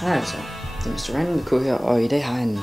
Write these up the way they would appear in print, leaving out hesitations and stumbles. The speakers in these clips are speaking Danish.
Hej altså, det er Mr. Random K her, og i dag har jeg en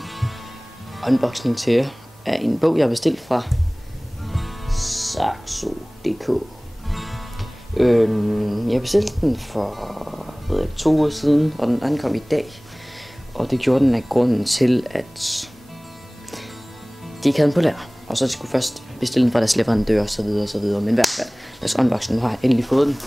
unboxing til jer af en bog, jeg har bestilt fra Saxo.dk. Jeg bestilte den for 2 uger siden, og den ankom i dag. Og det gjorde den af grunden til, at de ikke havde den på lager. Og så skulle først bestille den fra deres leverandør og så videre og så videre. Men i hvert fald, deres unboxing, nu har jeg endelig fået den.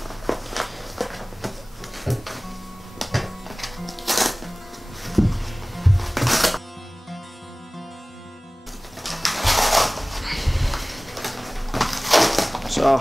Så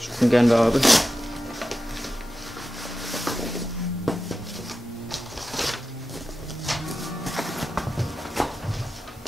skulle den gerne være oppe.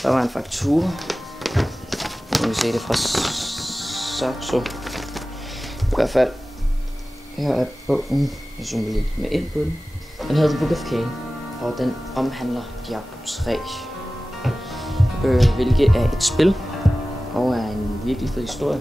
Der var en faktura. Nu kan vi se det fra Saxo. I hvert fald. Her er bogen. Jeg zoomer lige med ind på den. Den hedder The Book of Cain, og den omhandler Diablo 3. Hvilket er et spil og er en virkelig fed historie.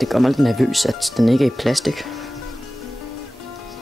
Det gør mig lidt nervøs, at den ikke er i plastik. Det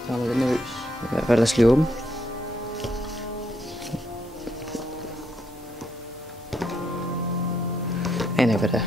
gør mig lidt nervøs. I hvert fald, lad os lige åbne. Jeg aner hvad det er.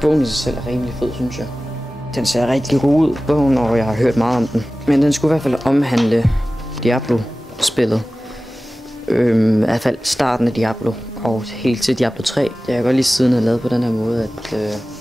Bogen i sig selv er rimelig fed, synes jeg. Den ser rigtig god ud, bogen, og jeg har hørt meget om den. Men den skulle i hvert fald omhandle Diablo-spillet. I hvert fald starten af Diablo og helt til Diablo 3. Jeg kan godt lide siden er lavet på den her måde, at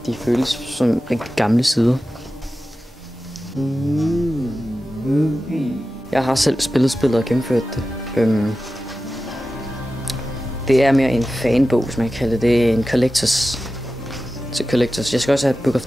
de føles som rigtig gamle sider. Jeg har selv spillet spillet og gennemført det. Det er mere en fanbog, hvis man kan kalde det. Det er en collectors. Til collectors. Jeg skal også have Book of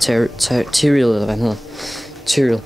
Tyrael, eller hvad den hedder. Tyrael.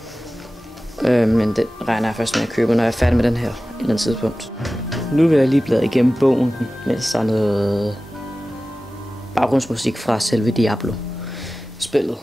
Men det regner jeg først med at købe, når jeg er færdig med den her et eller andet tidspunkt. Nu vil jeg lige bladre igennem bogen, mens der er noget baggrundsmusik fra selve Diablo-spillet.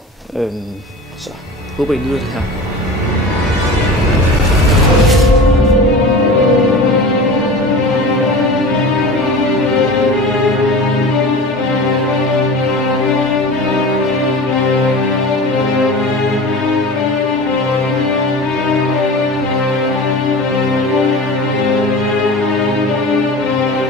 Så håber I nyder det her.